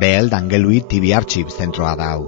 Behel Dangelui TV Archive zentroa da hau.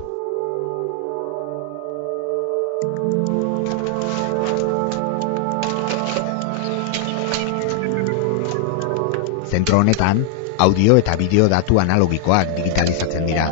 Zentro honetan, audio eta bideo datu analogikoak digitalizatzen dira.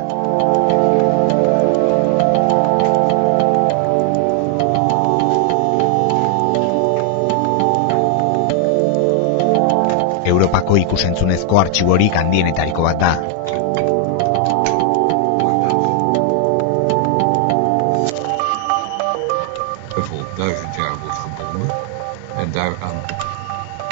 Europako ikusentzunezko artxiborik handienetariko bat da.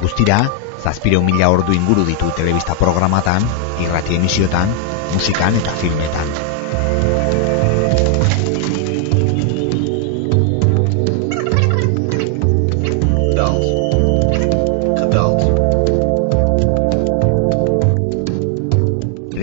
Guztira, 700.000 ordu inguru ditu telebista programatan, irrati emisiotan, musikan eta filmetan.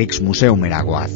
Rijksmuseumera goaz.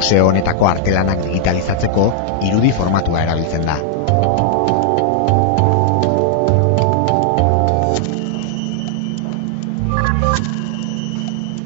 Museo honetako artelanak digitalizatzeko irudi formatua erabiltzen da.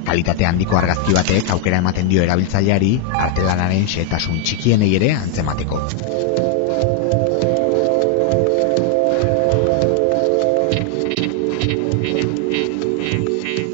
Kalitate handiko argazki batek aukera ematen dio erabiltzaileari artelanaren xehetasun txikienei ere antzemateko.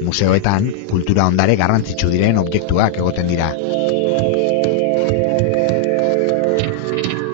Museoetan kultura ondare garrantzitsu diren objektuak egoten dira.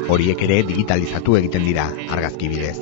Horiek ere digitalizatu egiten dira argazki bidez.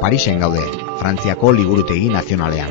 Parisen gaude, Frantziako liburutegi nazionalean.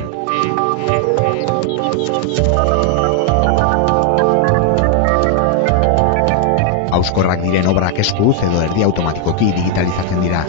Hauskorrak diren obrak eskuz edo erdi automatikoki digitalizatzen dira.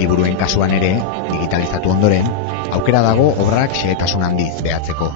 Liburuen kasuan ere, digitalizatu ondoren, aukera dago obrak xehetasun handiz behatzeko.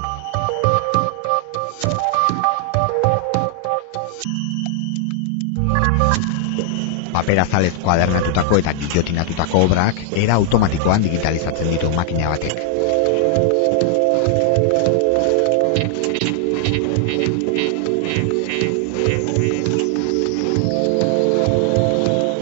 Paperazalez kuadernatutako eta gillotinatutako obrak era automatikoan digitalizatzen ditu makina batek.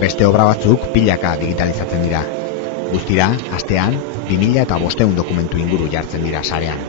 Beste obra batzuk pilaka digitalizatzen dira. Guztira, astean, 2500 dokumentu inguru jartzen dira sarean.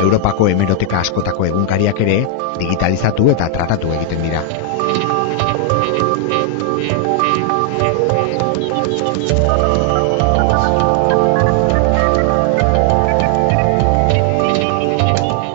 Europako hemeroteka askotako egunkariak ere digitalizatu eta tratatu egiten dira.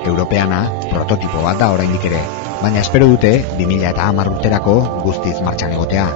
Europeana prototipo bat da oraindik ere, baina espero dute 2010 urterako guztiz martxan egotea,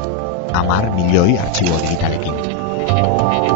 10 milioi artxibo digitalekin.